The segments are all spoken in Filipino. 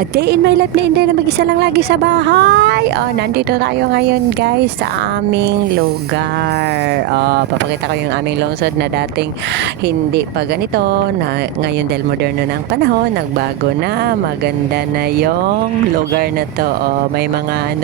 A day in my life na hindi na mag-isa lang lagi sa bahay. Nandito tayo ngayon guys sa aming lugar. Papakita ko yung aming lungsod na dating hindi pa ganito. Na, ngayon dahil moderno na ang panahon, nagbago na, maganda na yung lugar na to. May mga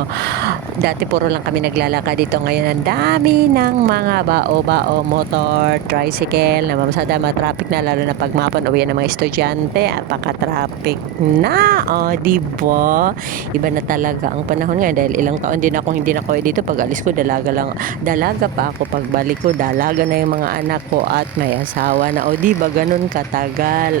dati puro lang kami naglalakad dito. Ngayon ang dami ng mga bao-bao, motor, tricycle, namamasada, traffic na lalo na pag mapon, uwi ng mga estudyante, apaka-traffic na. Diba? Iba na talaga ang panahon ngayon dahil ilang taon din ako hindi na ko dito. Pag alis ko, dalaga pa ako. Pag balik ko, dalaga na yung mga anak ko at may asawa na. Diba? Ganun katagal.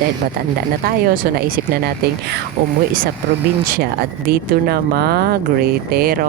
Dahil matanda na tayo, so naisip na nating umuwi sa probinsya at dito na mag-retiro.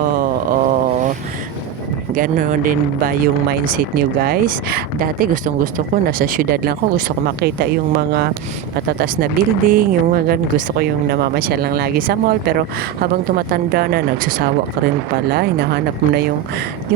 Ganon din ba yung mindset niyo guys? Dati gustong gusto ko, nasa syudad lang ako, gusto ko makita yung mga patatas na building, yung mga ganun. Gusto ko yung namamasyal lang lagi sa mall, pero habang tumatanda na, nagsasawa ka rin pala, hinahanap mo na yung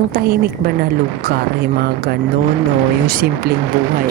tahimik ba na lugar, yung mga ganun, yung simpleng buhay.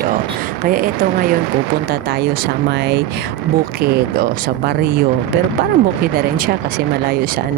Kaya ito ngayon, pupunta tayo sa may bukid, sa baryo, pero parang bukid na rin siya kasi malayo sa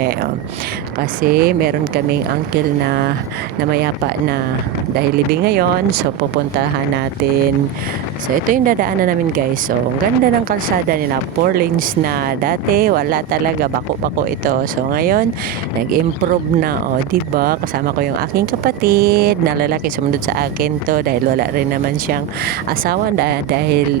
kasi meron kaming uncle na mayapa na dahil libing ngayon, so pupuntahan natin. So ito yung dadaanan namin guys. So ang ganda ng kalsada nila, 4 lanes na. Dati wala talaga, bako-bako ito. So ngayon nag-improve na. Diba? Kasama ko yung aking kapatid na lalaki, sumunod sa akin to dahil wala rin naman siyang asawa dahil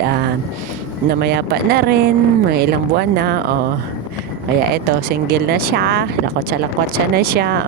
namayapa na rin, mga ilang buwan na. Kaya ito, single na siya, lakwatsa na siya.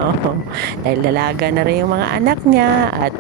Dahil dalaga na rin yung mga anak niya at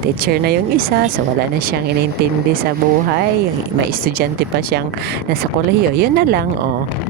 teacher na yung isa, so wala na siyang inintindi sa buhay. May estudyante pa siyang nasa kolehiyo, yun na lang.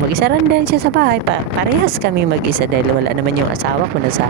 Mag-isa rin din siya sa bahay. Parehas kami mag-isa dahil wala naman yung asawa ko nasa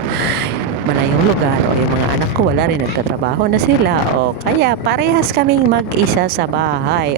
malayong lugar, yung mga anak ko wala rin, nagtatrabaho na sila. Kaya parehas kaming mag-isa sa bahay.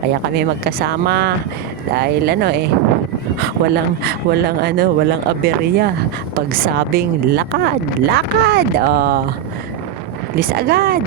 Kaya kami magkasama dahil walang aberya. Pagsabing lakad, lis agad.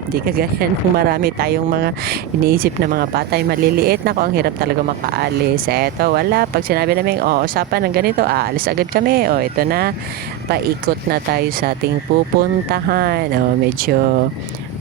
Hindi kagaya nung marami tayong mga iniisip na mga patay maliliit na ang hirap talaga makaalis. Eto, wala. Pag sinabi namin, usapan ng ganito, alis agad kami. Ito na, paikot na tayo sa ating pupuntahan. Medyo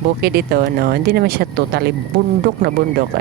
bukid ito, hindi naman siya totally bundok na bundok.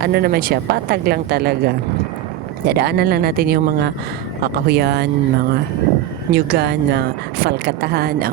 Ano naman siya, patag lang talaga. Dadaanan lang natin yung mga kakahuyan, mga nyugan, falkatahan.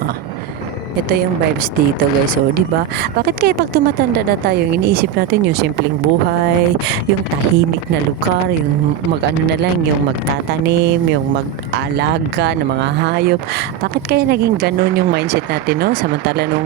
Ito yung vibes dito guys. Di ba? Bakit kaya pag tumatanda na tayo, iniisip natin yung simpleng buhay, yung tahimik na lugar, yung na lang, yung magtatanim, yung mag-alaga ng mga hayop. Bakit kaya naging ganun yung mindset natin, no? Samantala nung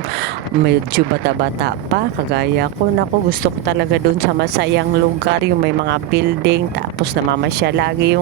medyo bata-bata pa, kagaya ko, gusto ko talaga doon sa masayang lugar, yung may mga building, tapos namamasya lagi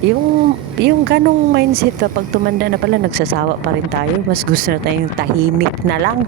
yung ganong mindset. Kapag tumanda na pala, nagsasawa pa rin tayo. Mas gusto na tayong tahimik na lang.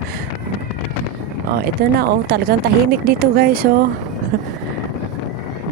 Ito na, talagang tahimik dito guys.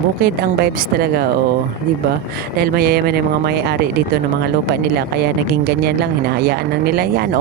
Bukid ang vibes talaga. Diba? Dahil mayayaman yung mga may-ari dito ng mga lupa nila, kaya naging ganyan lang, hinahayaan lang nila yan.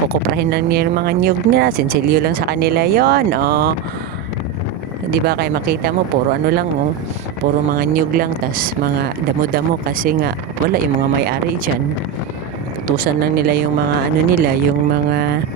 Kukuprahin lang nila yung mga niyog nila, sinsilyo lang sa kanila yon. Diba? Kaya makita mo, puro puro mga nyug lang, tas mga damo-damo kasi nga wala yung mga may-ari dyan. Tutusan lang nila yung mga yung mga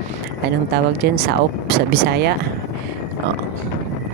anong tawag dyan, saop sa Bisaya.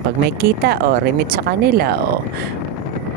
Pag may kita, remit sa kanila.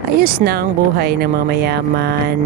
Ayos na ang buhay ng mga mayaman.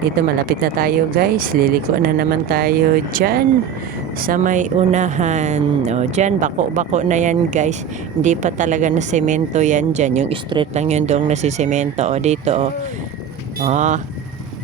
Dito malapit na tayo guys, liliko na naman tayo dyan sa may unahan. Dyan, bako-bako na yan guys. Hindi pa talaga na semento yan dyan. Yung street lang yun doong nasisemento. Dito,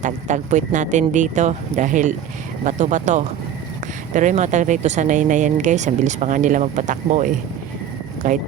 tagtagpuit natin dito dahil bato-bato. Pero yung mga taga rito, sanay na yan guys. Ang bilis pa nga nila magpatakbo Kahit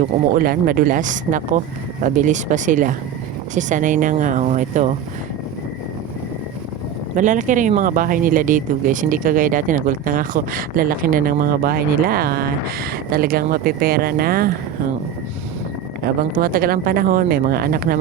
yung umuulan, madulas, nako, mabilis pa sila. Kasi sanay na nga, ito. Malalaki rin yung mga bahay nila dito guys, hindi kagaya dati, nagulat na nga ako, lalaki na ng mga bahay nila. Talagang mapipera na. Habang tumatagal ang panahon, may mga anak na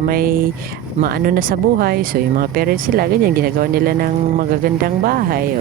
may maano na sa buhay, so yung mga parents sila, ganyan, ginagawa nila ng magagandang bahay.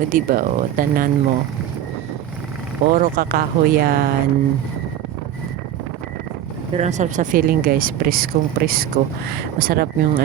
Diba, tanan mo, puro kakahoy yan. Pero ang sarap sa feeling guys, preskong presko. Masarap yung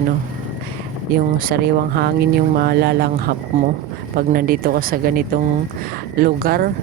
yung sariwang hangin yung malalanghap mo pag nandito ka sa ganitong lugar,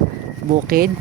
bukid.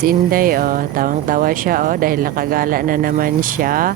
Si Inday, tawang-tawa siya, dahil nakagala na naman siya.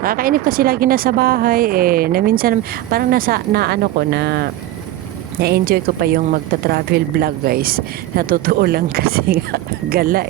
Nakakainip kasi lagi na sa bahay, na minsan, parang na ano ko, na-enjoy ko pa yung magta-travel vlog guys. Natotoo lang kasi nga, gala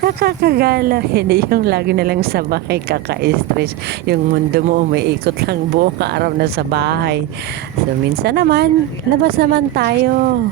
nakakagala, hindi yung lagi na lang sa bahay kaka-stress. Yung mundo mo umiikot lang buong araw na sa bahay. So minsan naman, labas naman tayo.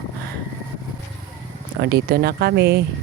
Dito na kami.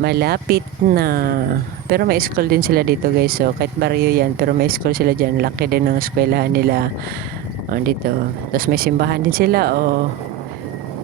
Malapit na. Pero may school din sila dito guys. So kahit baryo yan, pero may school sila dyan. Laki din ng eskwelahan nila. Dito. Tapos may simbahan din sila.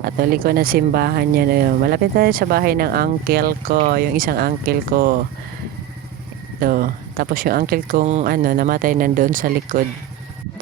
Katoliko na simbahan niya na yun. Malapit tayo sa bahay ng uncle ko. Yung isang uncle ko. Ito. Tapos yung uncle kong namatay nandun sa likod.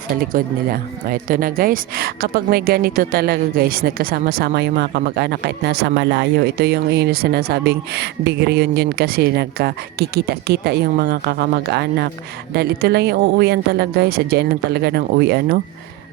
Sa likod nila. Ito na guys. Kapag may ganito talaga guys, nagkasama-sama yung mga kamag-anak kahit nasa malayo. Ito yung sinasabing big reunion kasi nagkikita-kita yung mga kakamag-anak. Dahil ito lang yung uuwian talaga guys. Sadyain lang talaga ng uwian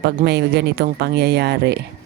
pag may ganitong pangyayari.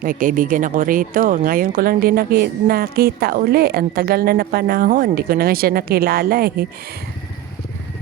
May kaibigan ako rito. Ngayon ko lang din nakita uli. Ang tagal na panahon. Hindi ko na nga siya nakilala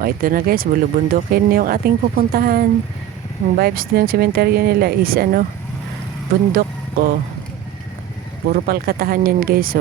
ito na guys. Bulubundukin yung ating pupuntahan. Ang vibes ng sementeryo nila is bundok ko. Puro palkatahan yan guys.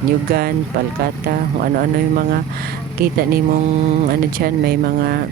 Nyugan, palkata. Kung ano-ano yung mga kita ni mong dyan. May mga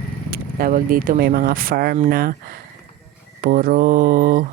tawag dito. May mga farm na puro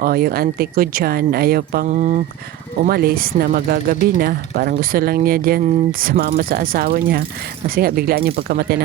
yung auntie ko dyan, ayaw pang umalis na magagabi na. Parang gusto lang niya dyan sumama sa asawa niya. Kasi nga, biglaan yung pagkamatay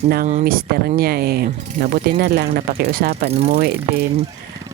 ng mister niya Mabuti na lang, napakiusapan, umuwi din.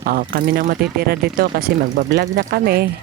Kami nang matitira dito kasi magbablog na kami.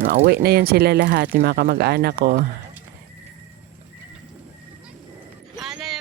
Mauwi na yan sila lahat, yung mga kamag-anak ko.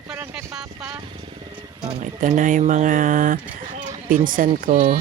Parang kay Papa. Ito na yung mga pinsan ko.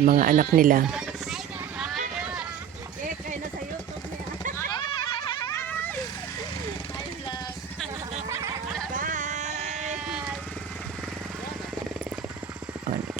Mga anak nila.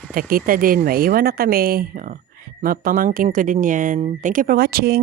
Kita-kita din. Maiwan na kami. Mapamangkin ko din yan. Thank you for watching.